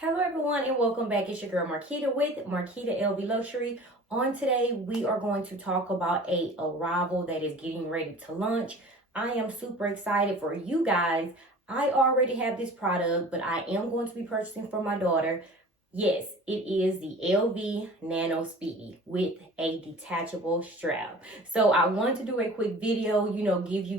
Hello everyone and welcome back. It's your girl Marquita with MarquitaLV Luxury. On today we are going to talk about a arrival that is getting ready to launch. I am super excited for you guys. I already have this product, but I am going to be purchasing for my daughter. Yes, it is the LV Nano Speedy with a detachable strap. So I wanted to do a quick video, give you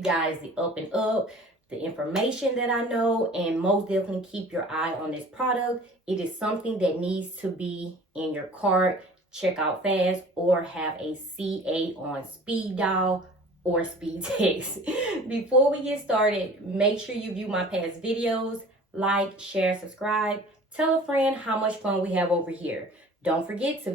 guys the up and up, the information that I know, and most definitely keep your eye on this product. It is something that needs to be in your cart, check out fast, or have a CA on speed dial or speed text. Before we get started, make sure you view my past videos, like, share, subscribe. Tell a friend how much fun we have over here. Don't forget to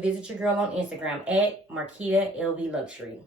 visit your girl on Instagram at MarquitaLV Luxury.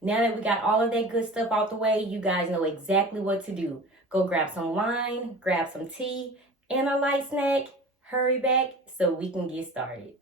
Now that we got all of that good stuff out the way, you guys know exactly what to do. Go grab some wine, grab some tea, and a light snack. Hurry back so we can get started.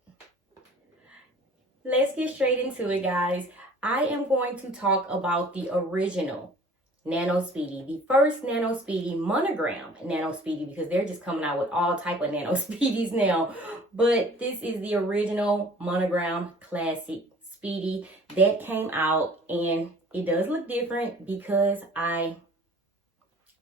Let's get straight into it, guys. I am going to talk about the original Nano Speedy, the first Nano Speedy, Monogram Nano Speedy, because they're just coming out with all type of Nano Speedies now. But this is the original Monogram Classic Speedy that came out, and it does look different because I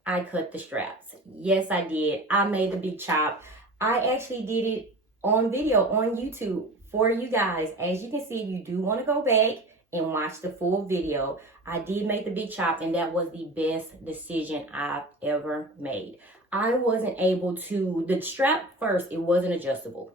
cut the straps. Yes, I did. I made the big chop. I actually did it on video on YouTube for you guys. As you can see, you do want to go back and watch the full video. I did make the big chop, and that was the best decision I've ever made. I wasn't able to, the strap first, it wasn't adjustable.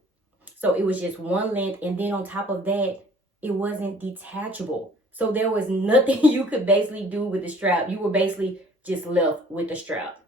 So it was just one length, and then on top of that, it wasn't detachable. So there was nothing you could basically do with the strap. You were basically just left with the strap.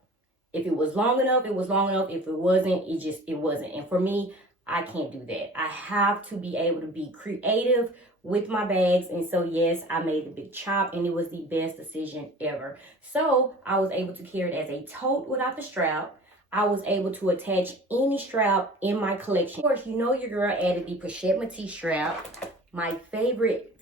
If it was long enough, it was long enough. If it wasn't, it wasn't. And for me, I can't do that. I have to be able to be creative with my bags. And so, yes, I made the big chop, and it was the best decision ever. So I was able to carry it as a tote without the strap. I was able to attach any strap in my collection. Of course, you know your girl added the Pochette METIS strap. My favorite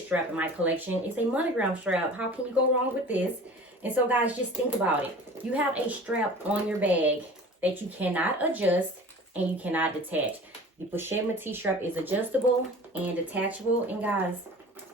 strap in my collection is a monogram strap. How can you go wrong with this? And so, guys, just think about it. You have a strap on your bag that you cannot adjust and you cannot detach. The Pochette METIS strap is adjustable and detachable. And, guys,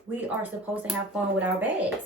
we are supposed to have fun with our bags.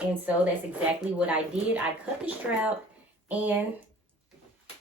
And so that's exactly what I did. I cut the strap, and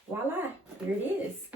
voila, here it is.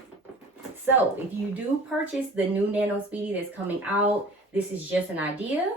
So if you do purchase the new Nano Speedy that's coming out, this is just an idea,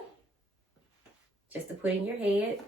just to put in your head.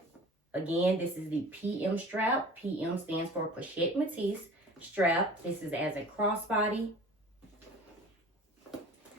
Again, this is the PM strap. PM stands for Pochette METIS strap. This is as a crossbody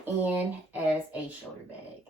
and as a shoulder bag.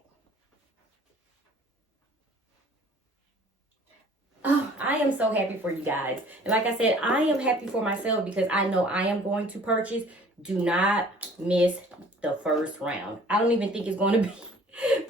Oh, I am so happy for you guys. And like I said, I am happy for myself because I know I am going to purchase. Do not miss the first round. I don't even think it's going to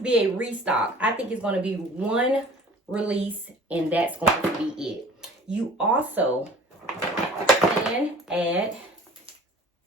be a restock. I think it's going to be one release, and that's going to be it. You also can add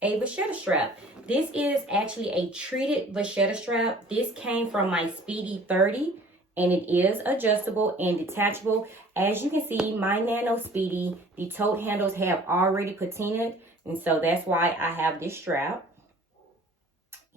a vachetta strap. This is actually a treated vachetta strap. This came from my Speedy 30, and it is adjustable and detachable. As you can see, my Nano Speedy, the tote handles have already patinaed, and so that's why I have this strap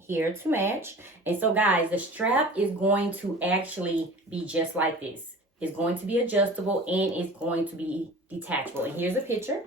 here to match. And so, guys, the strap is going to actually be just like this. It's going to be adjustable and it's going to be detachable. And here's a picture.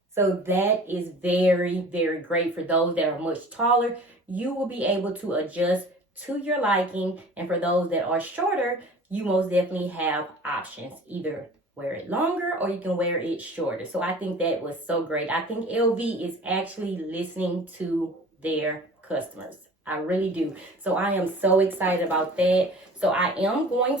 So that is very, very great for those that are much taller. You will be able to adjust to your liking. And for those that are shorter, you most definitely have options. Either wear it longer or you can wear it shorter. So I think that was so great. I think LV is actually listening to their customers. I really do. So I am so excited about that. So I am going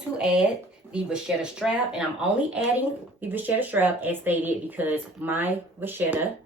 to add the vachetta strap, and I'm only adding the vachetta strap as stated because my vachetta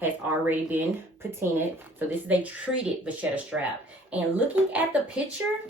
has already been patinaed. So this is a treated vachetta strap. And looking at the picture,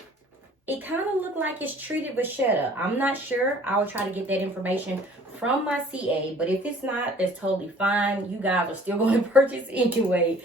it kind of looked like it's treated vachetta. I'm not sure. I'll try to get that information from my CA, but if it's not, that's totally fine. You guys are still going to purchase anyway.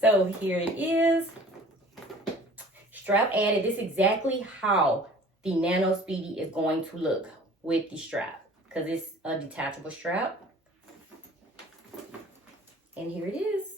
So here it is. Strap added. This is exactly how the Nano Speedy is going to look with the strap, because it's a detachable strap. And here it is.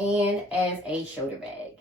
and as a shoulder bag.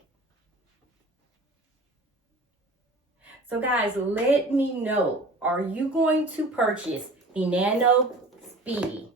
So guys, let me know, are you going to purchase the Nano Speedy,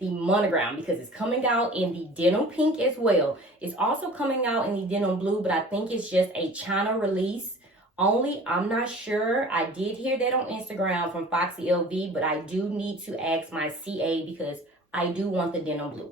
the Monogram, because it's coming out in the denim pink as well. It's also coming out in the denim blue, but I think it's just a China release only. I'm not sure. I did hear that on Instagram from Foxy LV, but I do need to ask my CA because I do want the denim blue.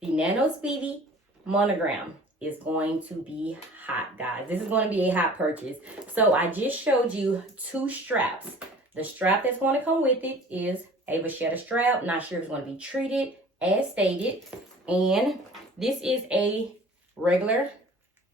The Nano Speedy Monogram is going to be hot, guys. This is going to be a hot purchase. So I just showed you 2 straps. The strap that's going to come with it is a vachetta strap. Not sure if it's going to be treated as stated. And this is a regular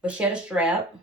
vachetta strap.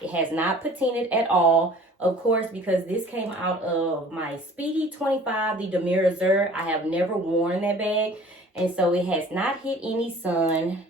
It has not patinaed at all. Of course, because this came out of my Speedy 25, the Demir Azur. I have never worn that bag. And so it has not hit any sun,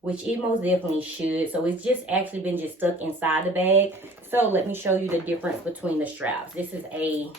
which it most definitely should. So it's just actually been just stuck inside the bag. So let me show you the difference between the straps. This is a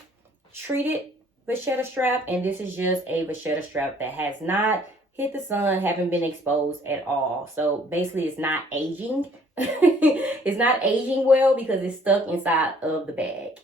treated vachetta strap, and this is just a vachetta strap that has not hit the sun, haven't been exposed at all. So basically it's not aging. It's not aging well because it's stuck inside of the bag.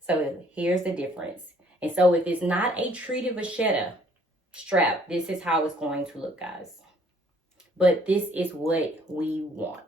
So here's the difference. And so if it's not a treated vachetta strap, this is how it's going to look, guys. But this is what we want.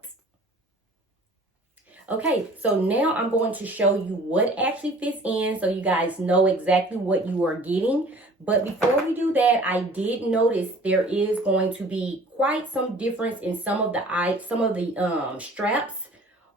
Okay, so now I'm going to show you what actually fits in so you guys know exactly what you are getting. But before we do that, I did notice there is going to be quite some difference in some of the straps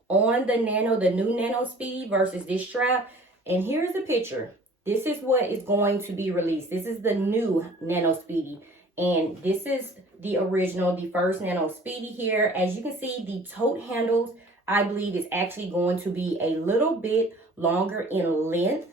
on the Nano, the new Nano Speedy versus this strap. And here's the picture. This is what is going to be released. This is the new Nano Speedy. And this is the original, the first Nano Speedy here. As you can see, the tote handles, I believe, is actually going to be a little bit longer in length.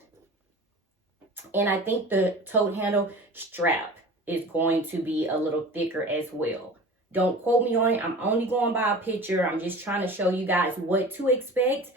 And I think the tote handle strap is going to be a little thicker as well. Don't quote me on it. I'm only going by a picture. I'm just trying to show you guys what to expect.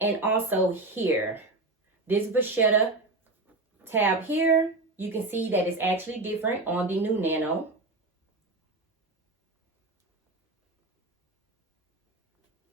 And also here, this vachetta tab here, you can see that it's actually different on the new Nano.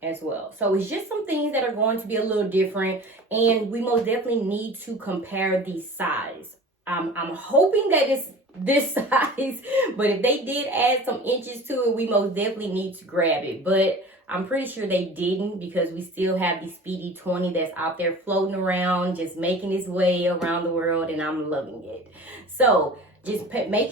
As well. So it's just some things that are going to be a little different, and we most definitely need to compare the size. I'm hoping that it's this size, but if they did add some inches to it, we most definitely need to grab it. But I'm pretty sure they didn't, because we still have the Speedy 20 that's out there floating around, just making its way around the world, and I'm loving it. So just make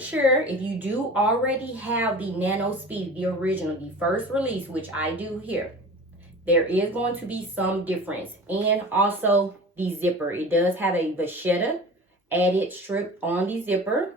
sure, if you do already have the Nano Speedy, the original, the first release, which I do here, there is going to be some difference. And also the zipper. It does have a vachetta added strip on the zipper.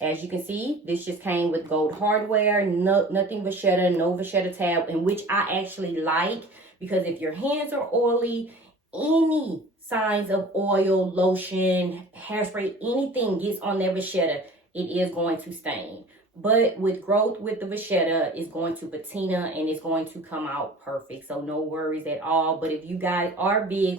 As you can see, this just came with gold hardware, nothing vachetta, no vachetta tab, and which I actually like, because if your hands are oily, any signs of oil, lotion, hairspray, anything gets on that vachetta, it is going to stain. But with growth with the vachetta, it's going to patina and it's going to come out perfect. So no worries at all. But if you guys are big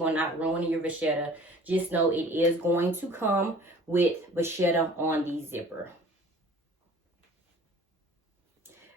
on not ruining your vachetta, just know it is going to come with vachetta on the zipper.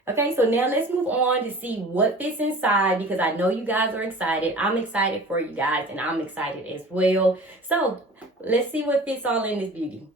Okay, so now let's move on to see what fits inside, because I know you guys are excited. I'm excited for you guys, and I'm excited as well. So let's see what fits all in this beauty.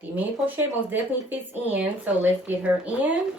The mini pochette most definitely fits in, so let's get her in.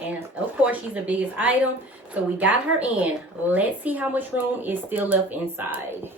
And of course, she's the biggest item, so we got her in. Let's see how much room is still left inside.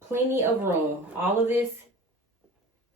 Plenty of room. All of this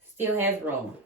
still has room.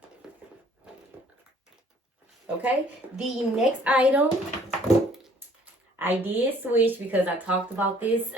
Okay, the next item, I did switch because I talked about this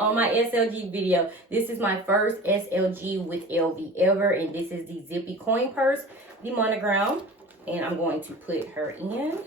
on my SLG video. This is my first SLG with LV ever, and this is the zippy coin purse, the Monogram, and I'm going to put her in.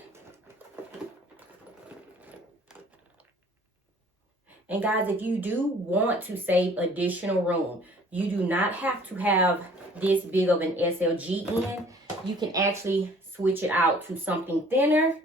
And guys, if you do want to save additional room, you do not have to have this big of an SLG in. You can actually switch it out to something thinner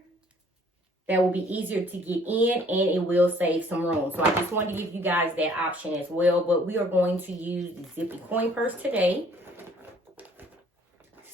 that will be easier to get in, and it will save some room. So I just wanted to give you guys that option as well. But we are going to use the zippy coin purse today.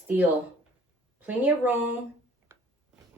Still plenty of room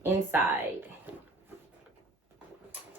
inside.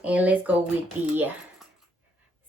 And let's go with the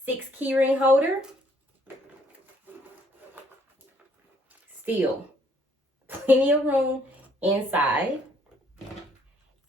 6 keyring holder. Still plenty of room inside.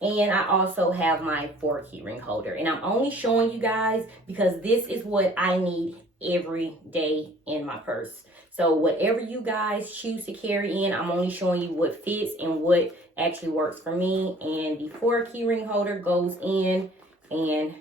And I also have my 4 keyring holder. And I'm only showing you guys because this is what I need every day in my purse. So whatever you guys choose to carry in, I'm only showing you what fits and what actually works for me. And the 4 keyring holder goes in and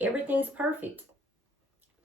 everything's perfect.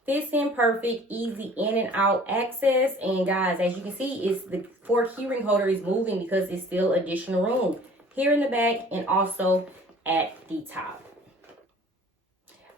Fits in perfect, easy in and out access. And guys, as you can see, it's the 4 keyring holder is moving because it's still additional room here in the back and also at the top.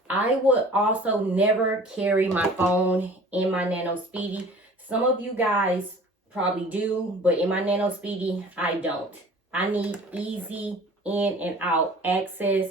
I would also never carry my phone in my Nano Speedy. Some of you guys probably do, but in my Nano Speedy, I don't. I need easy in and out access.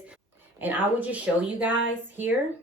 And I will just show you guys here.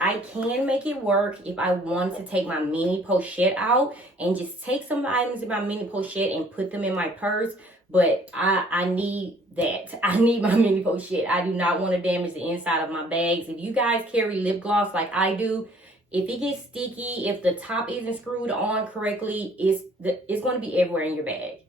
I can make it work if I want to take my mini pochette out and just take some items in my mini pochette and put them in my purse. But I need that. I need my mini pochette. I do not want to damage the inside of my bags. If you guys carry lip gloss like I do, if it gets sticky, if the top isn't screwed on correctly, it's going to be everywhere in your bag.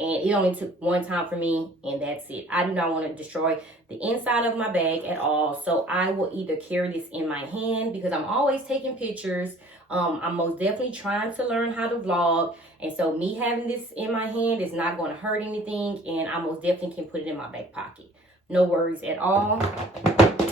And it only took one time for me, and that's it. I do not want to destroy the inside of my bag at all. So I will either carry this in my hand because I'm always taking pictures. I'm most definitely trying to learn how to vlog. And so me having this in my hand is not going to hurt anything. And I most definitely can put it in my back pocket. No worries at all.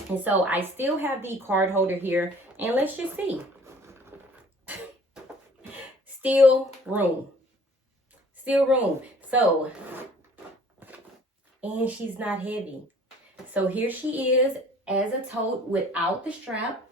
And so I still have the card holder here. And let's just see. Still room. Still room. So, and she's not heavy. So here she is as a tote without the strap.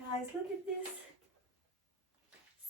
Guys, look at this.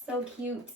So cute.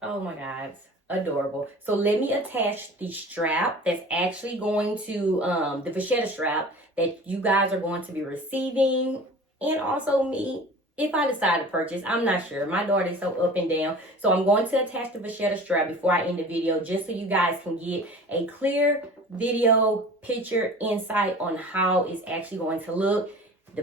Oh my God, adorable. So let me attach the strap that's actually going to, the vachetta strap that you guys are going to be receiving, and also me. If I decide to purchase, I'm not sure. My daughter is so up and down. So I'm going to attach the vachetta strap before I end the video just so you guys can get a clear video picture insight on how it's actually going to look. The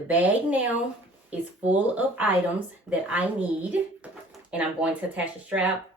bag now is full of items that I need. And I'm going to attach the strap.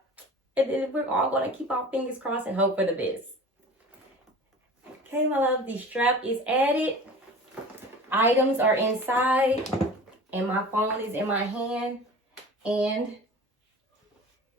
And then we're all going to keep our fingers crossed and hope for the best. Okay, my love, the strap is added. Items are inside. And my phone is in my hand. And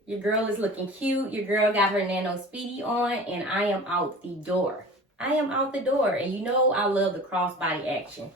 your girl is looking cute. Your girl got her Nano Speedy on. And I am out the door. I am out the door. And you know I love the crossbody action.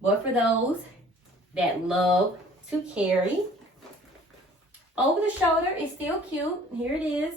But for those that love to carry, over the shoulder is still cute. Here it is.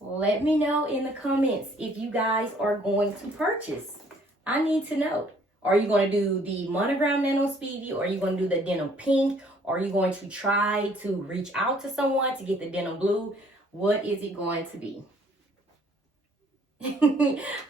Let me know in the comments if you guys are going to purchase. I need to know. Are you going to do the Monogram Nano Speedy? Or are you going to do the denim pink? Or are you going to try to reach out to someone to get the denim blue? What is it going to be?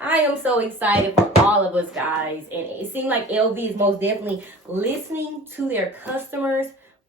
I am so excited for all of us, guys. And it seems like LV is most definitely listening to their customers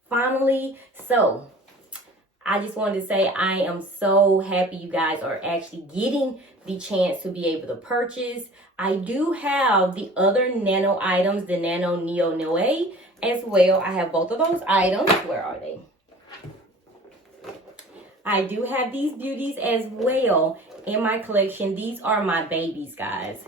finally. So I just wanted to say I am so happy you guys are actually getting the chance to be able to purchase. I do have the other nano items, the Nano Neo Noe as well. I have both of those items. Where are they? I do have these beauties as well in my collection. These are my babies, guys.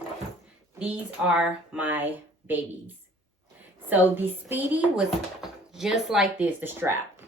These are my babies. So the Speedy was just like this, the strap.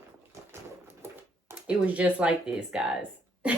It was just like this, guys.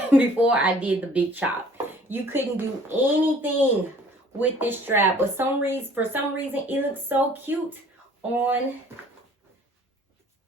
Before I did the big chop. You couldn't do anything with this strap. But for some reason, it looks so cute on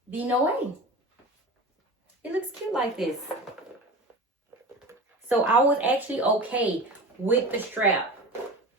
the Noe. It looks cute like this. So I was actually okay with the strap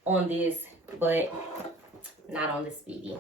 on this, but not on the Speedy.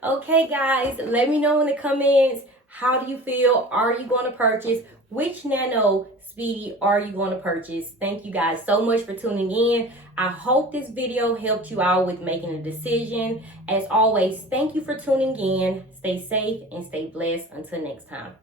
Okay, guys, let me know in the comments How do you feel? Are you going to purchase? Which Nano Speedy are you going to purchase? Thank you guys so much for tuning in. I hope this video helped you out with making a decision. As always, thank you for tuning in. Stay safe and stay blessed. Until next time.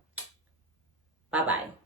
Bye-bye.